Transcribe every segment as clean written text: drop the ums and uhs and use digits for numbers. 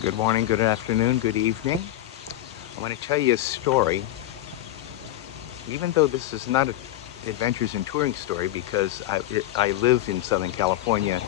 Good morning, good afternoon, good evening. I want to tell you a story, even though this is not an adventures in touring story, because I live in Southern California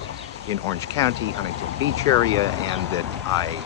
in Orange County, Huntington Beach area, and that I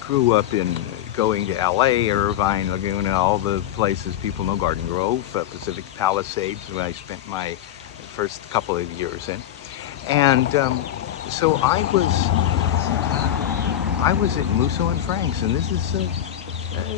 grew up in going to LA, Irvine, Laguna, all the places people know, Garden Grove, Pacific Palisades, where I spent my first couple of years in. And so I was at Musso and Frank's, and this is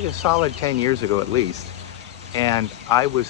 a solid 10 years ago at least. And I was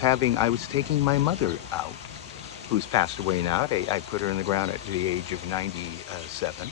taking my mother out, who's passed away now. I put her in the ground at the age of 97,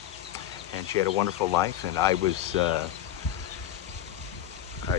and she had a wonderful life. And I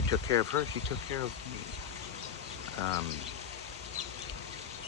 took care of her. She took care of me.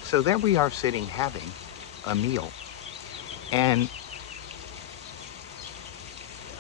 So there we are sitting having a meal, and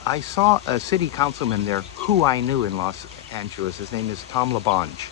I saw a city councilman there who I knew in Los Angeles. His name is Tom LaBonge.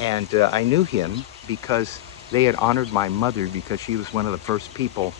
And I knew him because they had honored my mother because she was one of the first people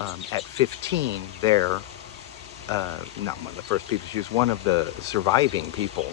at 15 there. Not one of the first people, she was one of the surviving people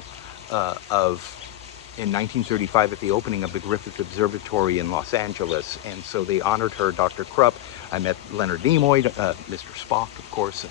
in 1935 at the opening of the Griffith Observatory in Los Angeles. And so they honored her, Dr. Krupp. I met Leonard Nimoy, Mr. Spock, of course.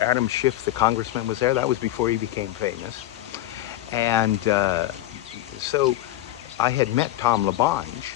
Adam Schiff, the congressman, was there. That was before he became famous. And so I had met Tom LaBonge,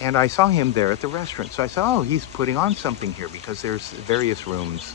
and I saw him there at the restaurant. So I said, oh, he's putting on something here, because there's various rooms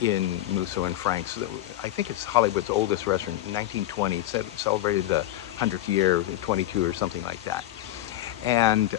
in Musso and Frank's. I think it's Hollywood's oldest restaurant. In 1920, it celebrated the 100th year, 22 or something like that. And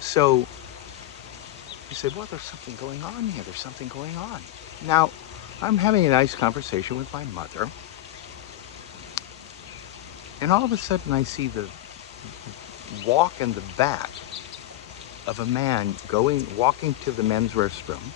so he said, well, there's something going on here. There's something going on. Now, I'm having a nice conversation with my mother, and all of a sudden I see the walk in the back of a man walking to the men's restroom,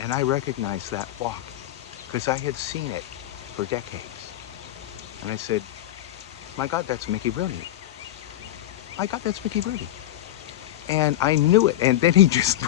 and I recognized that walk because I had seen it for decades. And I said, my God, that's Mickey Rooney. My God, that's Mickey Rooney. And I knew it. And then he just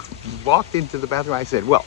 walked into the bathroom. I said, well,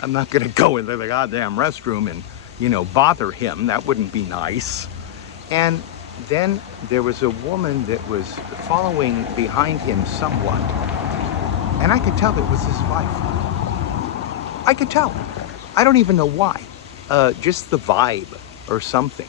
I'm not going to go into the goddamn restroom and, bother him. That wouldn't be nice. And then there was a woman that was following behind him somewhat. And I could tell that it was his wife. I could tell. I don't even know why. Just the vibe or something.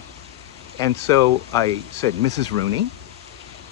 And so I said, Mrs. Rooney?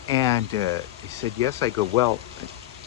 And he said, yes. I go, well,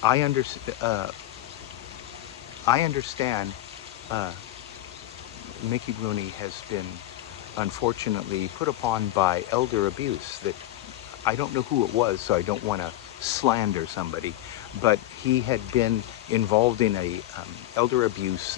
I understand Mickey Rooney has been unfortunately put upon by elder abuse. That I don't know who it was, so I don't want to slander somebody, but he had been involved in a elder abuse,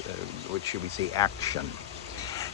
what should we say, action.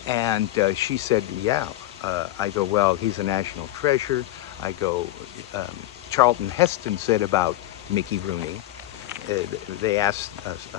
And she said, yeah. I go, well, he's a national treasure. I go, Charlton Heston said about Mickey Rooney, a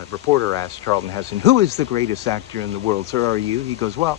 reporter asked Charlton Heston, who is the greatest actor in the world, sir, are you? He goes, well,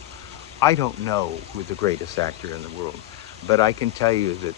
I don't know who the greatest actor in the world, but I can tell you that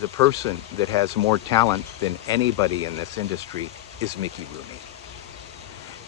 the person that has more talent than anybody in this industry is Mickey Rooney.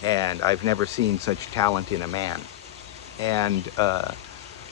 And I've never seen such talent in a man. And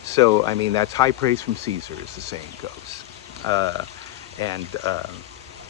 so, I mean, that's high praise from Caesar, as the saying goes.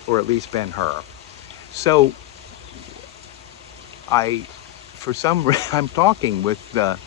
Or at least Ben-Hur. So I'm talking with the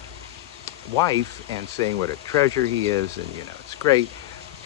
wife and saying what a treasure he is, and it's great.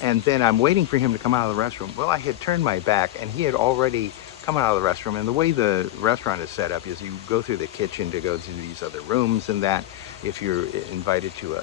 And then I'm waiting for him to come out of the restroom. Well, I had turned my back, and he had already come out of the restroom. And the way the restaurant is set up is you go through the kitchen to go to these other rooms and that, if you're invited to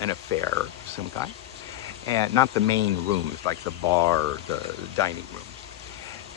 an affair of some kind. And not the main rooms, like the bar or the dining room.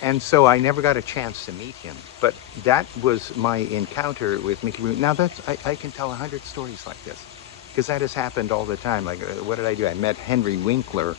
And so I never got a chance to meet him. But that was my encounter with Mickey Rooney. Now I can tell 100 stories like this, because that has happened all the time. Like, what did I do? I met Henry Winkler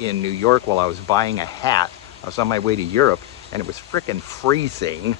in New York while I was buying a hat. I was on my way to Europe, and it was frickin' freezing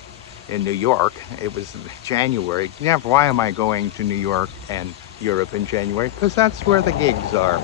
in New York. It was January. Yeah, why am I going to New York and Europe in January? Because that's where the gigs are.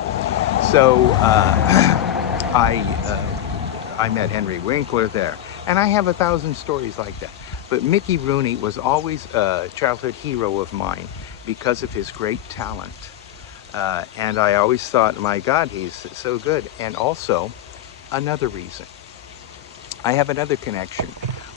So I met Henry Winkler there, and I have 1,000 stories like that. But Mickey Rooney was always a childhood hero of mine. because of his great talent. And I always thought, my God, he's so good. And also, another reason, I have another connection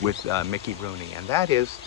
with Mickey Rooney, and that is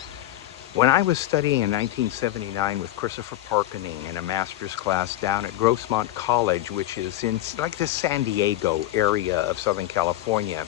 when I was studying in 1979 with Christopher Parkening in a master's class down at Grossmont College, which is in like the San Diego area of Southern California.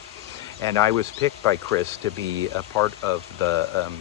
And I was picked by Chris to be a part of the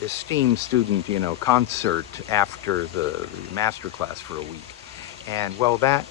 esteemed student, concert after the master class for a week. And well, that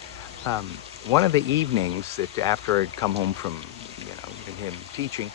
one of the evenings that after I'd come home from, him teaching,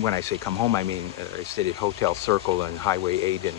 when I say come home, I mean I stayed at Hotel Circle and Highway 8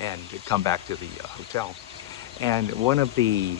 and come back to the hotel. And one of the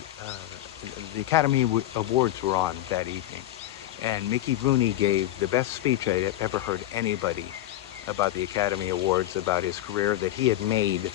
Academy Awards were on that evening. And Mickey Rooney gave the best speech I'd ever heard anybody about the Academy Awards, about his career, that he had made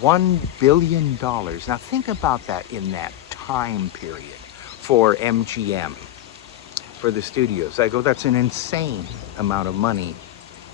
$1 billion. Now think about that in that time period for MGM, for the studios. I go, that's an insane amount of money.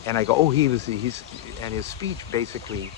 And I go, oh, and his speech basically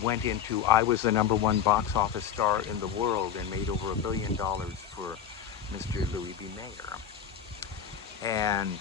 went into, I was the #1 box office star in the world and made over $1 billion for Mr. Louis B. Mayer. And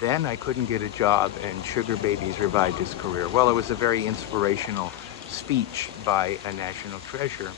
then I couldn't get a job, and Sugar Babies revived his career. Well, it was a very inspirational speech by a national treasure.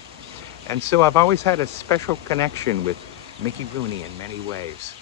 And so I've always had a special connection with Mickey Rooney in many ways.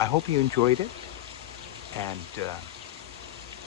I hope you enjoyed it, and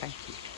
thank you.